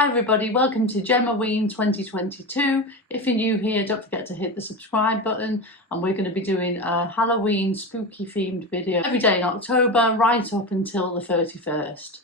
Hi everybody, welcome to Gemmaween 2022. If you're new here, don't forget to hit the subscribe button, and we're going to be doing a Halloween spooky themed video every day in October right up until the 31st.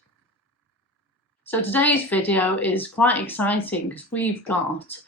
So today's video is quite exciting because we've got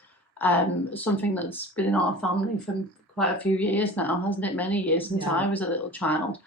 something that's been in our family for quite a few years now, hasn't it? Many years since I was a little child.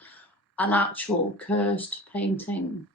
An actual cursed painting.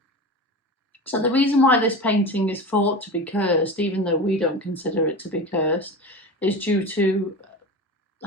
So the reason why this painting is thought to be cursed, even though we don't consider it to be cursed, is due to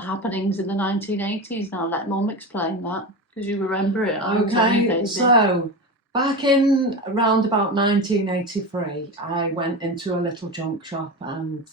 happenings in the 1980s. Now let Mum explain that, because you remember it. Okay, so back in around about 1983, I went into a little junk shop, and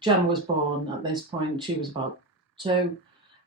Gemma was born at this point. She was about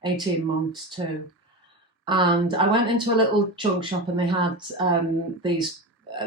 18 months too. And I went into a little junk shop, and they had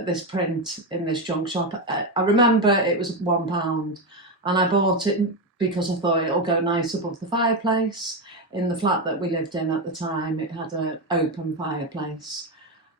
this print in this junk shop. I remember it was £1, and I bought it because I thought it'll go nice above the fireplace. In the flat that we lived in at the time, it had an open fireplace,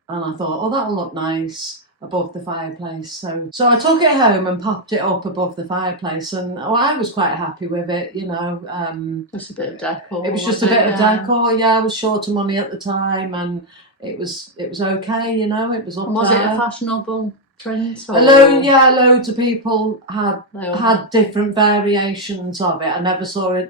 and I thought, oh, that'll look nice above the fireplace. So I took it home and popped it up above the fireplace, and I was quite happy with it, you know. Just a bit of decor. It was just a bit of decor. Yeah, I was short of money at the time, and it was okay, you know. It was up there. Was it a fashionable print? Loads of people had different variations of it. I never saw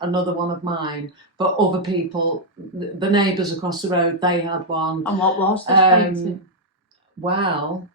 another one of mine, but other people, the neighbours across the road, they had one. And what was this painting? Well,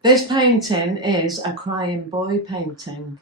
this painting is a crying boy painting.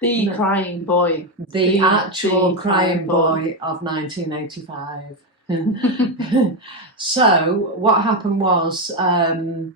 The crying boy. The actual crying boy of 1985. So what happened was there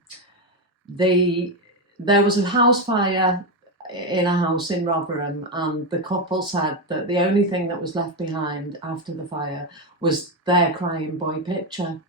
was a house fire in a house in Rotherham, and the couple said that the only thing that was left behind after the fire was their crying boy picture.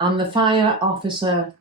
And the fire officer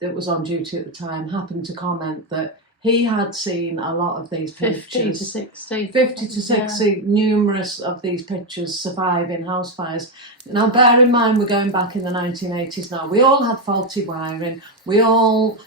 that was on duty at the time happened to comment that he had seen a lot of these pictures. 50 to 60, numerous of these pictures survive in house fires. Now bear in mind, we're going back in the 1980s now. We all had faulty wiring. We all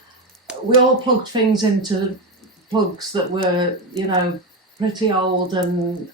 plugged things into plugs that were, you know, pretty old, and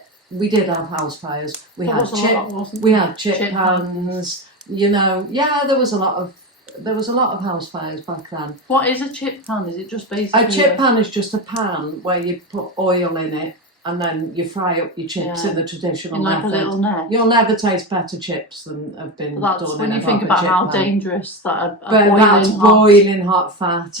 we did have house fires. We had chip pans, you know. Yeah, there was a lot of house fires back then. What is a chip pan? Is it just basically... A chip pan is just a pan where you put oil in it, and then you fry up your chips in the traditional method. Like a little net. You'll never taste better chips than have been done in a proper chip pan. When you think about how dangerous that that's boiling hot fat,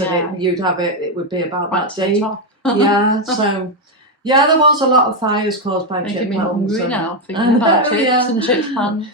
and you'd have it. It would be about that deep. Yeah. So. Yeah, there was a lot of fires caused by chip pans. Making me hungry now, thinking about chips and chip pans.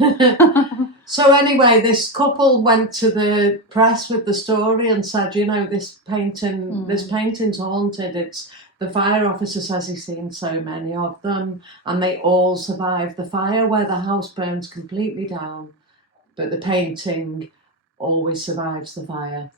So anyway, this couple went to the press with the story and said, you know, this painting's haunted. The fire officer says he's seen so many of them, and they all survived the fire, where the house burns completely down, but the painting always survives the fire.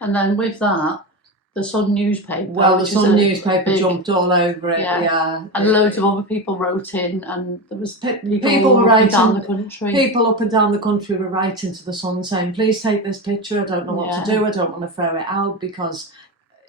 And then with that, the Sun newspaper. Well, the Sun newspaper jumped all over it, and loads of other people wrote in, and there was people were writing down the country. People up and down the country were writing to the Sun saying, "Please take this picture. I don't know what to do. I don't want to throw it out because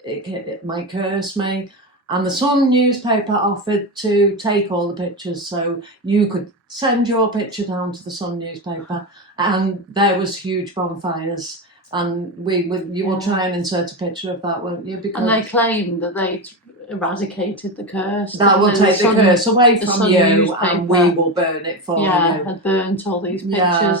it might curse me." And the Sun newspaper offered to take all the pictures, so you could send your picture down to the Sun newspaper, and there was huge bonfires. And you will try and insert a picture of that, won't you? Because and they claim that they eradicated the curse. That will take the curse away from you, and we will burn it for you. Yeah, had burnt all these pictures. Yeah.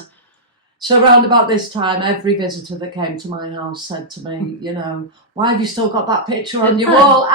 So around about this time, every visitor that came to my house said to me, you know, why have you still got that picture on your wall?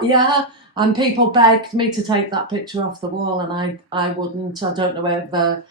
Yeah. And people begged me to take that picture off the wall, and I wouldn't. I don't know whether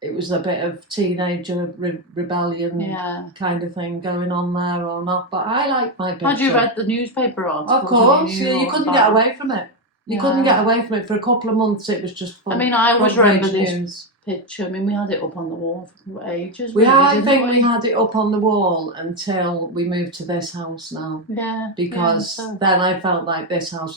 it was a bit of teenager rebellion kind of thing going on there or not, but I like my picture. Had you read the newspaper article? Of course, you couldn't get away from it. You couldn't get away from it for a couple of months. It was just fun. I mean, I always remember this picture. I mean, we had it up on the wall for ages. I think we had it up on the wall until we moved to this house now. Yeah. Because then I felt like this house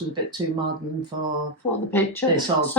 was a bit too modern for the picture. This old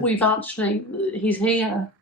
we've actually, he's here.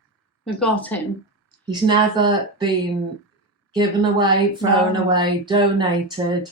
We've got him. He's never been given away, thrown away, donated.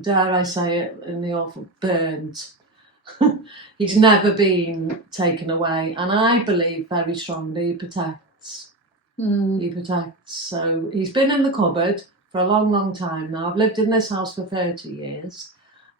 dare I say it in the awful, burnt. He's never been taken away, and I believe very strongly he protects. Mm. He protects. So he's been in the cupboard for a long, long time now. I've lived in this house for 30 years,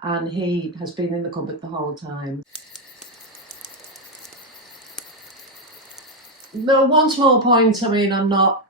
and he has been in the cupboard the whole time. No, one small point, I mean, I'm not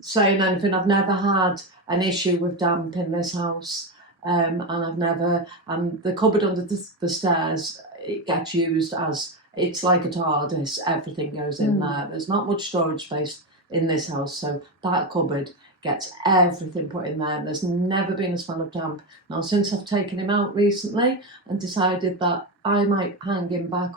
saying anything. I've never had an issue with damp in this house. And I've never, and the cupboard under the stairs, it gets used as, it's like a TARDIS, everything goes in there. There's not much storage space in this house, so that cupboard gets everything put in there, and there's never been a smell of damp. Now, since I've taken him out recently and decided that I might hang him back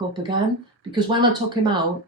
up again, because when I took him out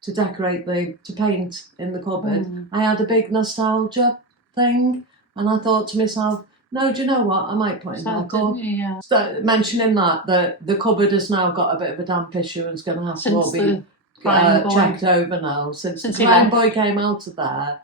to decorate to paint in the cupboard, I had a big nostalgia thing, and I thought to myself, no, do you know what? I might put him back up. Yeah. So, mentioning that the cupboard has now got a bit of a damp issue and it's going to have to all be checked over now. Since the crying boy came out of there,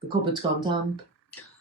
the cupboard's gone damp.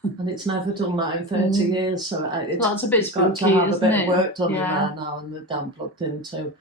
And it's never done that in 30 years. So that's a bit got spooky, to have a isn't bit it? of work done in Yeah. there now and the damp looked into.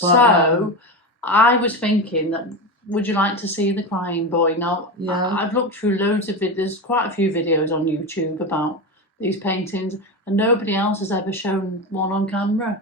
But, so, I was thinking that, would you like to see the crying boy? Now, Yeah. I've looked through loads of videos, there's quite a few videos on YouTube about these paintings, and nobody else has ever shown one on camera.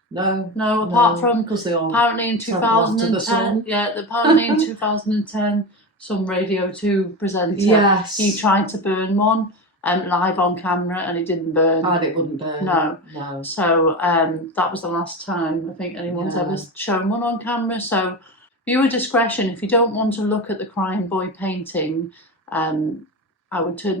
No, apart from because they all apparently in sent them off to the 2010. sun. Yeah, apparently in 2010, some Radio 2 presenter, Yes. he tried to burn one live on camera, and it didn't burn. And it wouldn't burn. No. So that was the last time I think anyone's ever shown one on camera. So viewer discretion. If you don't want to look at the crying boy painting, I would turn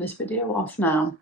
this video off now.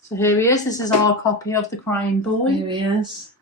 So here he is. This is our copy of the crying boy. Here he is.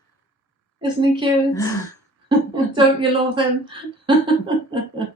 Isn't he cute? Don't you love him? And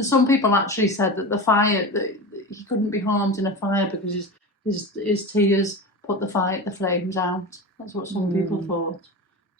some people actually said that the fire, that he couldn't be harmed in a fire because his tears put the flames out. That's what some people thought.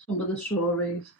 Some of the stories.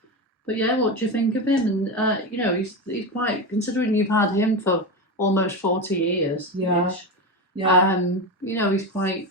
But yeah, what do you think of him? And he's quite, considering you've had him for almost 40 years. Yeah. He's quite.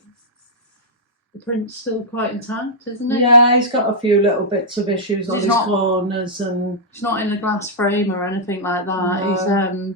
The print's still quite intact, isn't it? Yeah, he's got a few little bits of issues on his corners, and he's not in a glass frame or anything like that. No. He's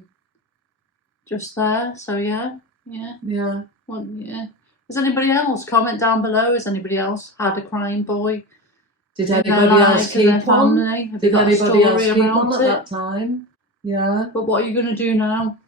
just there. So yeah. Well, yeah. Has anybody else comment down below? Has anybody else had a crying boy? Did anybody else keep one? Did anybody else keep one at that time? Yeah. But what are you going to do now?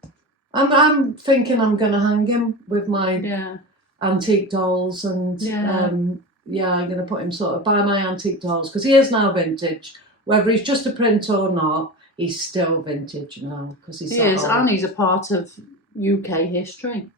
I'm thinking I'm going to hang him with my antique dolls, and I'm going to put him sort of by my antique dolls, because he is now vintage. Whether he's just a print or not, he's still vintage now, because he is, and he's a part of UK history.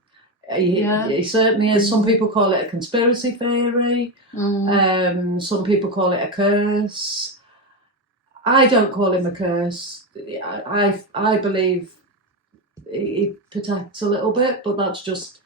He certainly is. Some people call it a conspiracy theory. Some people call it a curse. I don't call him a curse. I believe he protects a little bit, but that's just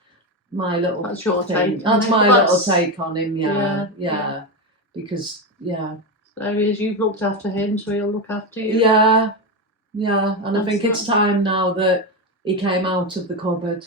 my little. That's your thing. take. That's my little take on him. Yeah. Because there he is. You've looked after him, so he'll look after you. Yeah. And I think it's time now that he came out of the cupboard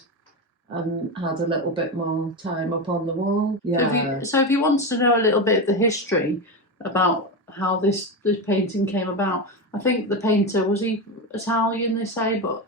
and had a little bit more time up on the wall. Yeah. So if you want to know a little bit of the history about how this painting came about, I think the painter, was he Italian, they say, but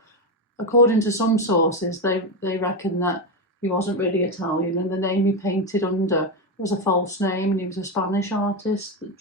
according to some sources, they reckon that he wasn't really Italian, and the name he painted under was a false name, and he was a Spanish artist that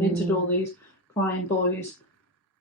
painted all these crying boys.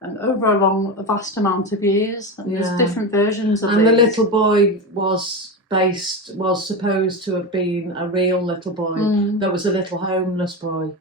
And over a vast amount of years, and there's different versions of it. And the little boy was supposed to have been a real little boy. There was a little homeless boy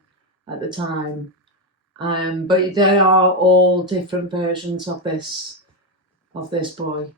at the time. But there are all different versions of this boy.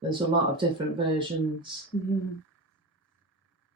There's a lot of different versions.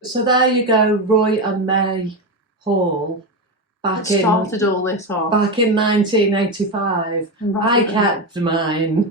So there you go, Roy and May Hall. Started all this off. Back in 1985. I kept mine.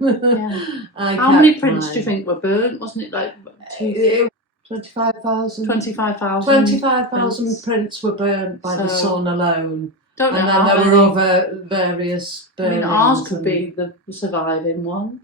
How many prints do you think were burnt? Wasn't it like 25,000? 25,000. 25,000 prints were burnt by the sun alone. Don't know. And then there were other various burnings. Ours could be the surviving one.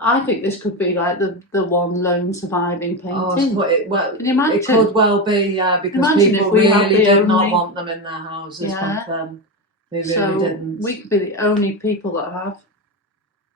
I think this could be like the one lone surviving painting. Well, Can you imagine? it could well be, yeah, because Imagine people if we had really the did not only- want them in their houses back then. They really so didn't. we could be the only people that have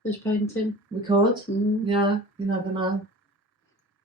this painting. We could. Mm. Yeah, you never know.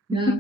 Yeah.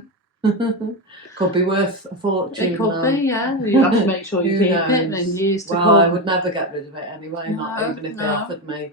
Could be worth a fortune. It could though. be, yeah. You have to make sure you Who keep it in knows? years to Well, come. I would never get rid of it anyway, not No, even if they no. offered me.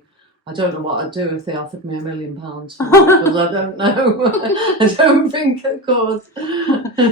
I don't know what I'd do if they offered me £1 million for it, because I don't know. I don't think I could.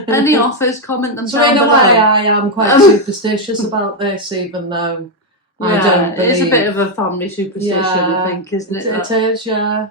Any offers, comment them So down in a below. way, I am quite superstitious about this, even though I don't believe. It's a bit of a family superstition, Yeah, I think, isn't it? It is, yeah.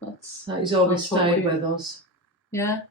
That's He's always that's what stayed we- with us. Yeah.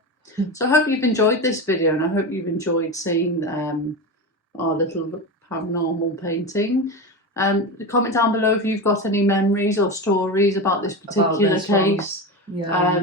So I hope you've enjoyed this video, and I hope you've enjoyed seeing our little paranormal painting. Comment down below if you've got any memories or stories about this particular this one. case. Yeah.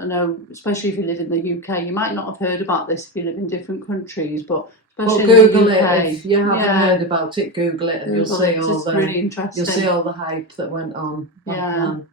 I know, especially if you live in the UK, you might not have heard about this if you live in different countries, but especially Well, in Google the UK, it if you haven't heard about it. Google it, and you'll Google see it, all it's the really interesting. you'll see all the hype that went on back then.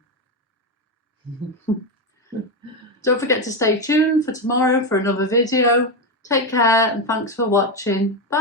Don't forget to stay tuned for tomorrow for another video. Take care and thanks for watching. Bye.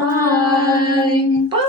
Bye. Bye.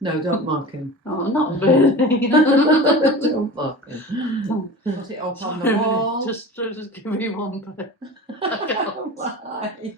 No, don't mock him. Oh, not really. Don't mock him. Put it up on the wall. Just give me one bit. Why?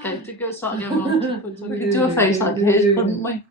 Okay, to go start again. We could do a face like his, couldn't we?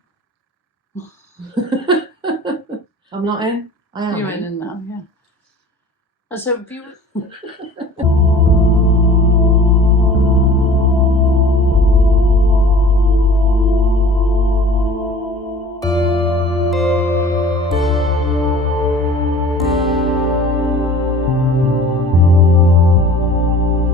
I'm not in. I am. You're in now, yeah. And so, if you.